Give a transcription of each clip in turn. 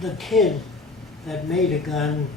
the kid that made a gun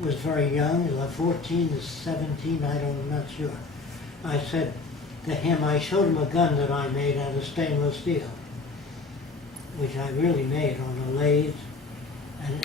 was very young, he was like 14 to 17, I'm not sure. I said to him, I showed him a gun that I made out of stainless steel, which I really made on a lathe.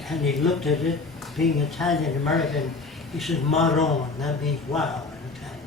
And he looked at it, being Italian American, he said, Maron, that means wow in Italian.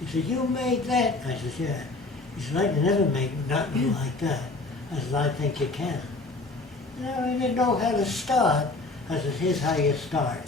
He said, you made that? I said, yeah. He said, I can never make nothing like that. I said, I think you can. I didn't know how to start. I said, here's how you start.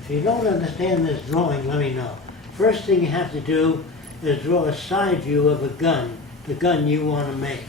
If you don't understand this drawing, let me know. First thing you have to do is draw a side view of a gun, the gun you want to make.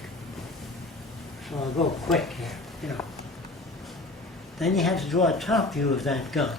So I'll go quick here, you know. Then you have to draw a top view of that gun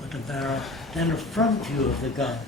with the barrel, then a front view of the gun,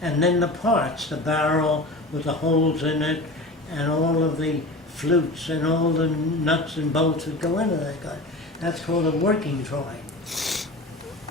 and then the parts, the barrel with the holes in it, and all of the flutes and all the nuts and bolts that go into that gun. That's called a working drawing.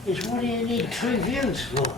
Is what do you need 3 views for?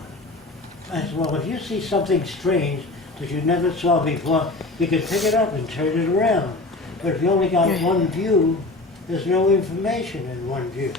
I said, well, if you see something strange that you never saw before, you can pick it up and turn it around. But if you only got one view, there's no information in one view.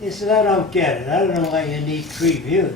He said, I don't get it. I don't know why you need 3 views.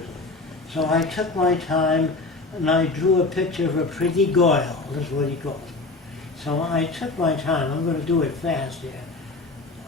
So I took my time and I drew a picture of a pretty girl. That's what he called it. So I took my time. I'm going to do it fast here.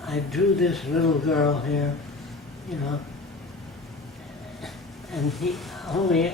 I drew this little girl here, you know, and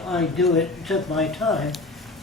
I do it, took my time.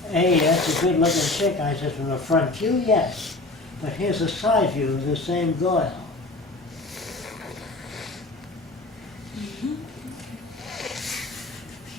Hey, that's a good looking chick. I said, from the front view, yes. But here's a side view of the same girl.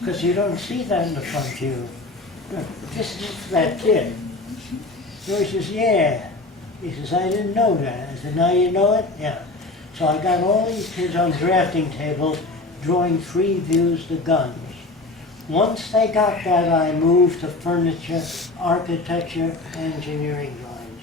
Because you don't see that in the front view. Look, this is that kid. So he says, yeah. He says, I didn't know that. I said, now you know it? Yeah. So I got all these kids on drafting tables drawing 3 views of guns. Once they got that, I moved to furniture, architecture, engineering drawings.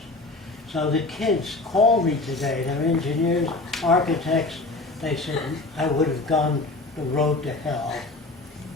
So the kids called me today. They're engineers, architects. They said, I would have gone the road to hell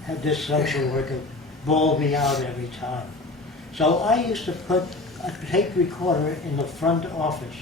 had this social worker bawled me out every time. So I used to put a tape recorder in the front office,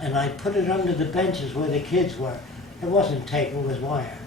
and I put it under the benches where the kids were. It wasn't tape, it was wire,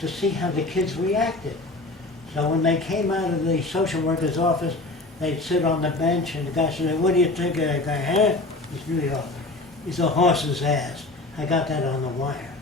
to see how the kids reacted. So when they came out of the social worker's office, they'd sit on the bench, and the guy said, what do you think of that guy, huh? He's New York. He's a horse's ass. I got that on the wire.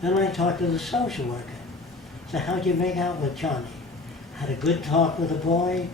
Then I talked to the social worker. So how'd you make out with Johnny? Had a good talk with the boy,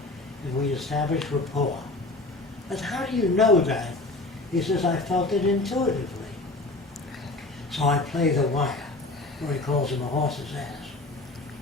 and we established rapport. But how do you know that? He says, I felt it intuitively. So I play the wire, where he calls him a horse's ass.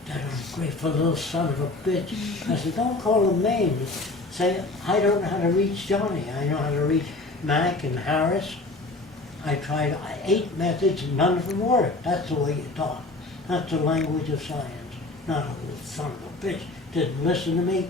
That ungrateful little son of a bitch. I said, don't call him names. Say, I don't know how to reach Johnny. I know how to reach Mac and Harris. I tried 8 methods and none of them worked. That's the way you talk. That's the language of science. Not a little son of a bitch didn't listen to me.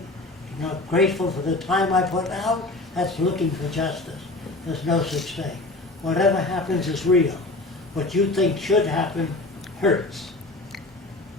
You're not grateful for the time I put out. That's looking for justice. There's no such thing. Whatever happens is real. What you think should happen hurts.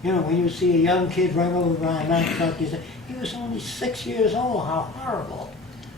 You know, when you see a young kid run over by a Mack truck, you say, he was only 6 years old, how horrible.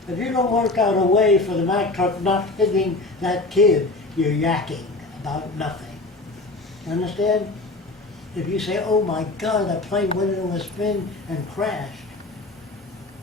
If you don't work out a way for the Mack truck not hitting that kid, you're yakking about nothing. Understand? If you say, oh my God, the plane went into a spin and crashed,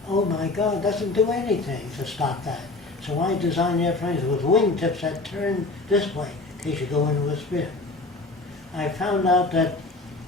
oh my God, doesn't do anything to stop that. So I designed airplanes with wingtips that turn this way in case you go into a spin. I found out that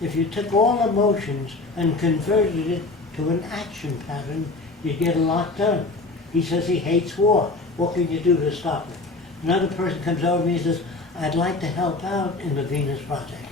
if you took all emotions and converted it to an action pattern, you'd get a lot done. He says he hates war. What can you do to stop it? Another person comes over to me and says, I'd like to help out in the Venus Project.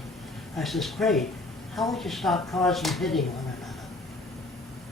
I says, great. How would you stop cars from hitting one another?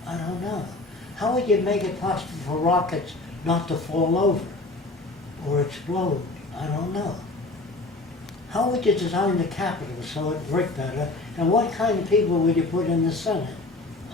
I don't know. How would you make it possible for rockets not to fall over or explode? I don't know. How would you design the Capitol so it worked better? And what kind of people would you put in the Senate?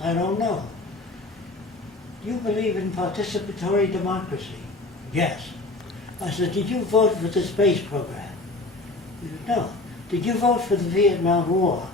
I don't know. You believe in participatory democracy? Yes. I said, did you vote for the space program? He said, no. Did you vote for the Vietnam War?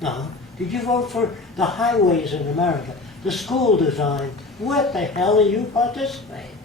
No. Did you vote for the highways in America? The school design? What the hell are you participating?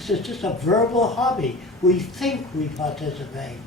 This is just a verbal hobby. We think we participate.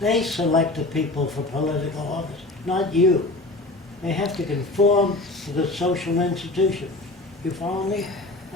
They select the people for political office, not you. They have to conform to the social institution. You follow me?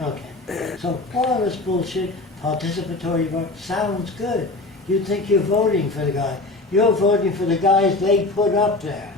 Okay. So all this bullshit, participatory vote, sounds good. You think you're voting for the guy. You're voting for the guys they put up there.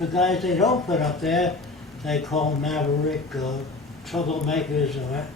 The guys they don't put up there, they call maverick or troublemakers or,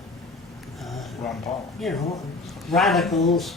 Ron Paul. you know, radicals,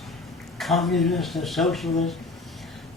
communists or socialists.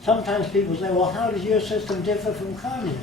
Sometimes people say, well, how does your system differ from communism?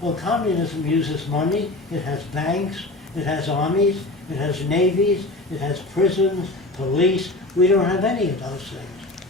Well, communism uses money, it has banks, it has armies, it has navies, it has prisons, police. We don't have any of those things.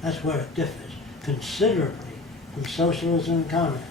That's where it differs considerably from socialism and communism.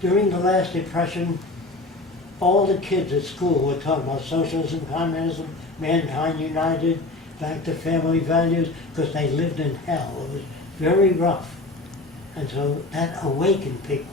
During the last Depression, all the kids at school were talking about socialism, communism, mankind united, back to family values, because they lived in hell. It was very rough. And so that awakened people.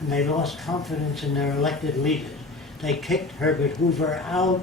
And they lost confidence in their elected leaders. They kicked Herbert Hoover out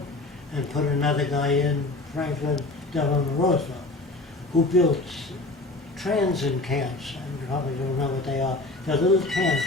and put another guy in, Franklin Delano Roosevelt, who built transit camps. You probably don't know what they are. They're little camps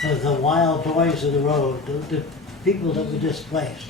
for the wild boys of the road, the people that were displaced.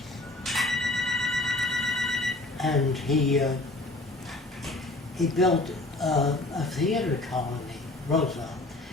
And he built a theater colony, Roosevelt.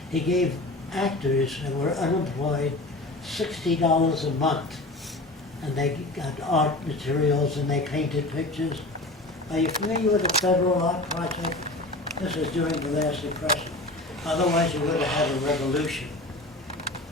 He gave actors that were unemployed $60 a month, and they got art materials and they painted pictures. Are you familiar with the Federal Art Project? This was during the last Depression. Otherwise you would have had a revolution.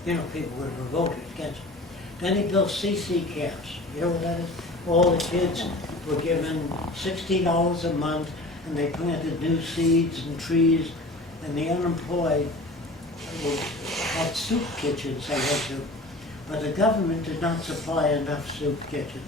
You know, people would have revolted against it. Then he built CC camps. You know what that is? All the kids were given $60 a month, and they planted new seeds and trees, and the unemployed had soup kitchens they went to. But the government did not supply enough soup kitchens.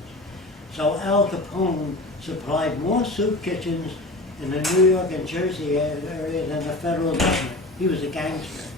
So Al Capone supplied more soup kitchens in the New York and Jersey area than the federal government. He was a gangster.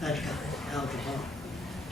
That guy, Al Capone.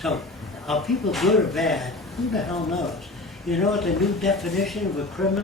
So, are people good or bad? Who the hell knows? You know what the new definition of a criminal